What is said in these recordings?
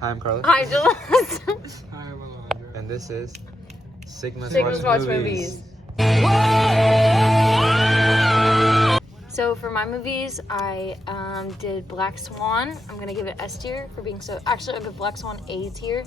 Hi, I'm Carlos. Hi, Jules. Hi, I'm Alejandro. And this is Sigma's Watch Movies. So for my movies, I did Black Swan. I'm gonna give it S tier for being so. Actually, I'll give Black Swan A tier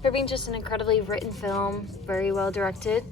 for being just an incredibly written film, very well directed.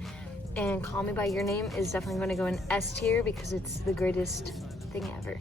And Call Me by Your Name is definitely going to go in S tier because it's the greatest thing ever.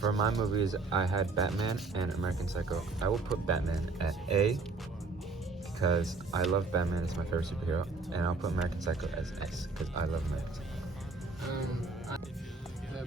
For my movies, I had Batman and American Psycho. I will put Batman at A because I love Batman. It's my favorite superhero. And I'll put American Psycho as S because I love American Psycho.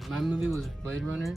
My movie was Blade Runner.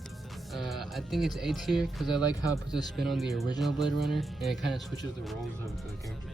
I think it's A tier because I like how it puts a spin on the original Blade Runner and it kind of switches the roles of the characters.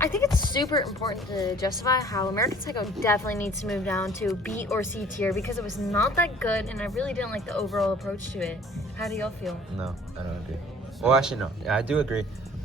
I think it's super important to justify how American Psycho definitely needs to move down to B or C tier because it was not that good and I really didn't like the overall approach to it. How do y'all feel? No, I don't agree. Well, actually, no. Yeah, I do agree.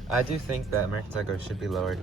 I do think that American Psycho should be lowered.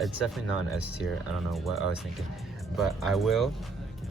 It's definitely not an S tier. I don't know what I was thinking. But I will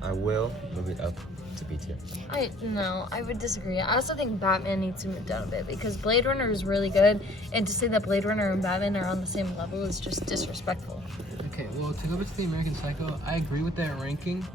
move it up to B tier. I would disagree. I also think Batman needs to move down a bit because Blade Runner is really good, and to say that Blade Runner and Batman are on the same level is just disrespectful. Okay, well, to go back to the American Psycho, I agree with that ranking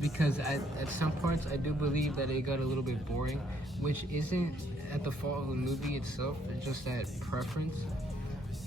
because at some parts I do believe that it got a little bit boring, which isn't at the fault of the movie itself, it's just that preference.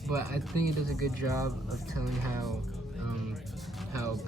But I think it does a good job of telling how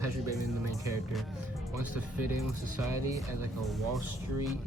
Patrick Bateman, the main character, wants to fit in with society as like a Wall Street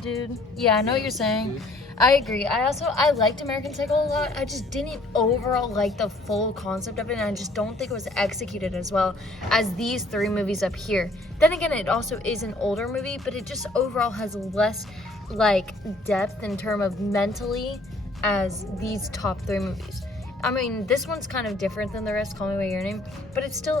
dude. Yeah, I know what you're saying. dude. I agree. I liked American Psycho a lot. I just didn't overall like the full concept of it, and I just don't think it was executed as well as these three movies up here. Then again, it also is an older movie, but it just overall has less like depth in terms of mentally as these top three movies. I mean, this one's kind of different than the rest, Call Me By Your Name, but it's still,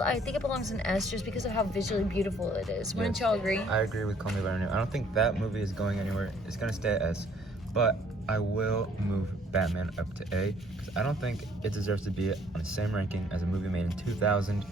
I think it belongs in S just because of how visually beautiful it is. Wouldn't y'all agree? I agree with Call Me By Your Name. I don't think that movie is going anywhere. It's going to stay at S. But I will move Batman up to A because I don't think it deserves to be on the same ranking as a movie made in 2000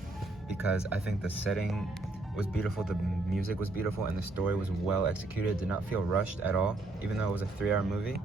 because I think the setting was beautiful, the music was beautiful, and the story was well executed. It did not feel rushed at all, even though it was a 3-hour movie.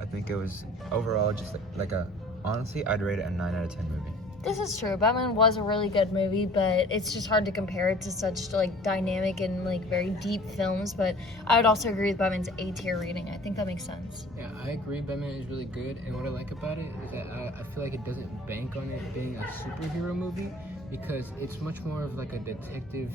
I think it was overall just like a... Honestly, I'd rate it a 9 out of 10 movie. This is true. Batman was a really good movie, but it's just hard to compare it to such like dynamic and like very deep films. But I would also agree with Batman's A tier rating. I think that makes sense. Yeah, I agree. Batman is really good, and what I like about it is that I feel like it doesn't bank on it being a superhero movie because it's much more of like a detective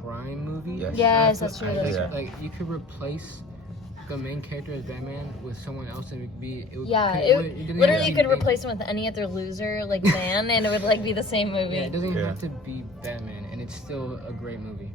crime movie. Yes, that's true. Like you could replace the main character as Batman with someone else and You could replace him with any other loser like man and it would like be the same movie. Yeah, it doesn't have to be Batman and it's still a great movie.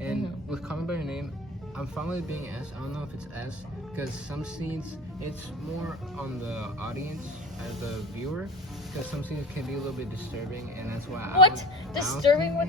And with Call Me By Your Name, I'm fine with it being S. I don't know if it's S because some scenes it's more on the audience as the viewer because some scenes can be a little bit disturbing and that's why What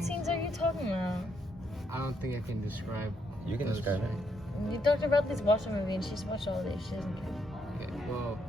scenes are you talking about? I don't think I can describe. You can describe it. You talked about this watching movie and she's watched all of these. She doesn't care. Okay, well,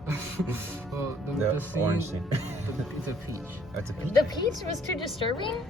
The scene, orange scene. it's a peach. That's a peach. The peach was too disturbing?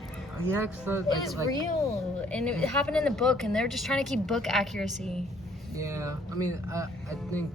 Yeah, cause It is real. And it happened in the book and they're just trying to keep book accuracy. Yeah, I mean, I think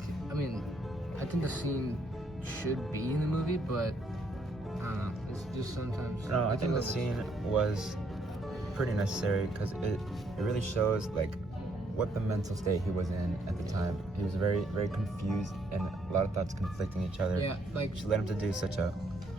the scene should be in the movie, but I don't know. It's just sometimes. No, I think the scene was pretty necessary because it really shows like what the mental state he was in at the time. He was very, very confused and a lot of thoughts conflicting each other. Yeah, like which led him to do such a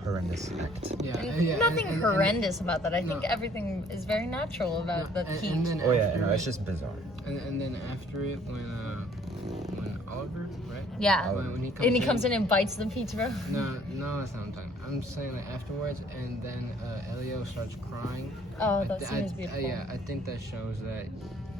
horrendous act. Yeah, Nothing horrendous about that. I think everything is very natural about the peach. It's just bizarre. And then after it, when Oliver, right? Yeah. When he comes in and bites the peach, bro. No, that's not what I'm talking. I'm saying that afterwards, and then Elio starts crying. Oh, that scene is beautiful. Yeah, I think that shows that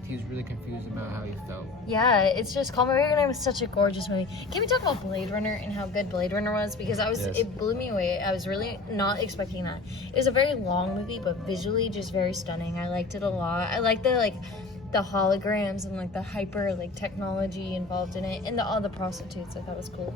he was really confused about how he felt. Yeah, it's just Call Me By Your Name was such a gorgeous movie. Can we talk about Blade Runner and how good Blade Runner was? Because it blew me away. I was really not expecting that. It was a very long movie, but visually just very stunning. I liked it a lot. I liked the holograms and like the hyper like technology involved in it, and all the prostitutes. I thought was cool.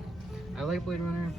I like Blade Runner.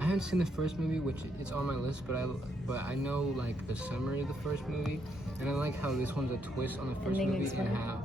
I haven't seen the first movie, which it's on my list, but I know like the summary of the first movie, and I like how this one's a twist on the first movie and how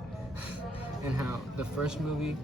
and how the first movie,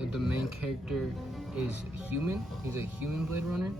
the main character is human. He's a human Blade Runner,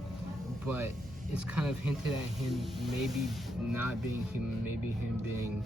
but it's kind of hinted at him maybe not being human, maybe him being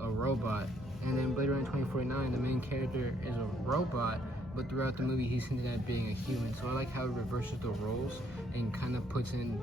a robot. And then Blade Runner 2049, the main character is a robot, but throughout the movie he's hinted at being a human. So I like how it reverses the roles and kind of puts in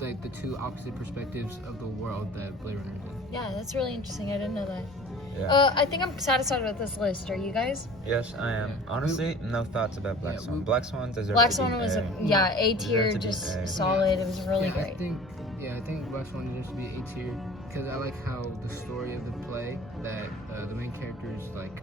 like the two opposite perspectives of the world that Blade Runner is in. Yeah, that's really interesting. I didn't know that. Yeah. I think I'm satisfied with this list. Are you guys? Yes, I am. Yeah. Honestly, no thoughts about Black Swan. Black Swan deserves Black to Swan be was A. A tier, Deserves to be just A. solid. It was really Yeah, great. I think Black Swan deserves to be A tier because I like how the story of the play that the main character is like.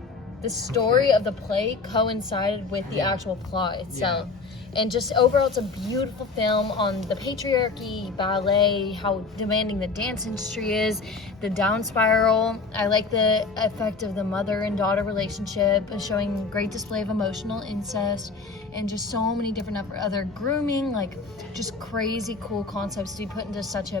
The story of the play coincided with the actual plot itself. And just overall, it's a beautiful film on the patriarchy, ballet, how demanding the dance industry is, the down spiral. I like the effect of the mother and daughter relationship, showing great display of emotional incest, and just so many different other grooming, like just crazy cool concepts to be put into such a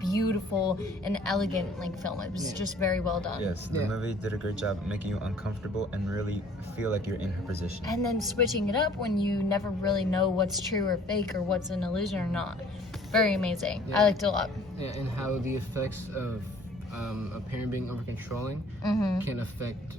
beautiful and elegant like film. It was just very well done. Yes, the Yeah. movie did a great job making you uncomfortable and really feel like you're in her position. And then switching it up when you never really know what's true or fake or what's an illusion or not. Very amazing. Yeah. I liked it a lot. Yeah, and how the effects of a parent being over controlling can affect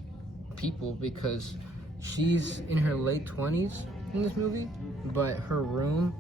people because she's in her late 20s in this movie, but her room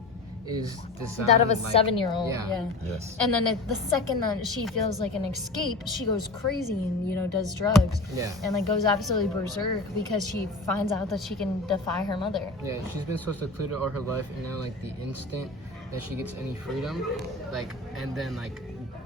is designed That of a like, 7-year-old. Yeah. Yes. And then the second that she feels like an escape, she goes crazy and, does drugs. Yeah. And like goes absolutely berserk because she finds out that she can defy her mother. Yeah, she's been so secluded all her life, and now like the instant that she gets any freedom, like, and then like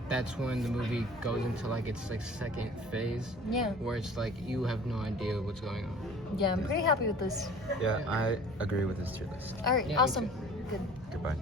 that's when the movie goes into like its like second phase, Yeah. where it's like you have no idea what's going on. Yeah, I'm pretty happy with this. Yeah, I agree with this tier list. All right, Yeah, me awesome. Good. Goodbye.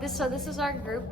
This is our group,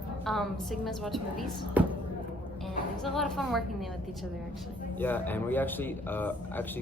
Sigma's Watch Movies, and it was a lot of fun working with each other actually. Yeah, and we actually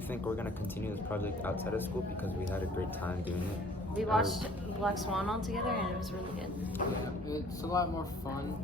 think we're gonna continue this project outside of school because we had a great time doing it. We watched Black Swan all together, and it was really good. Yeah, it's a lot more fun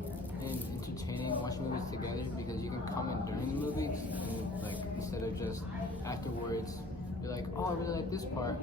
and entertaining watching movies together because you can comment during the movies and like instead of just afterwards you're like, oh, I really like this part,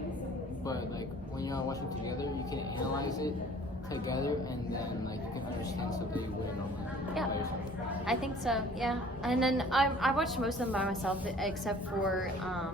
but like when you're all watching together you can analyze it together and then like you can understand something you wouldn't normally Yeah. by yourself. I think so, yeah. And then I watched most of them by myself except for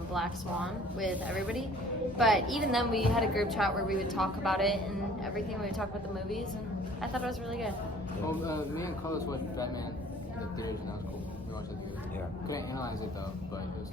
Black Swan with everybody. But even then we had a group chat where we would talk about it and everything. We would talk about the movies, and I thought it was really good. Well, me and Carlos watched Batman in the theaters and that was cool. We watched it together. Yeah. Couldn't analyze it though, but it was.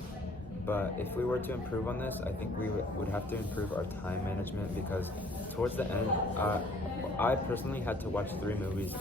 But if we were to improve on this, I think we would have to improve our time management because towards the end, I personally had to watch 3 movies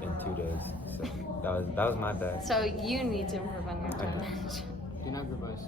in 2 days. So that was my bad. So you need to improve on your time management. Do not group us.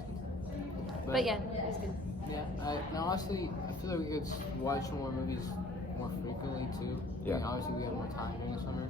But yeah, it was good. Yeah, now honestly, I feel like we could watch more movies more frequently too. Yeah. I mean, obviously, we have more time during the summer.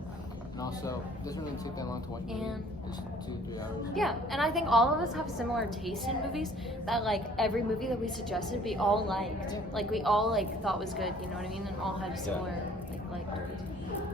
And also, it doesn't really take that long to watch a movie. And- Just 2-3 hours. Yeah, and I think all of us have similar taste in movies. That like every movie that we suggested, we all liked. Like we all like thought was good. You know what I mean? And all had a similar like.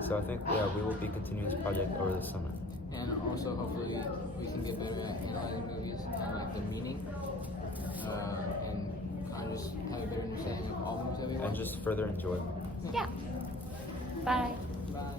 So I think we will be continuing this project over the summer. And also, hopefully, we can get better at analyzing movies and like the meaning. And kind of just have a better understanding of all movies that we watch. And just further enjoy them. Yeah. Bye. Bye.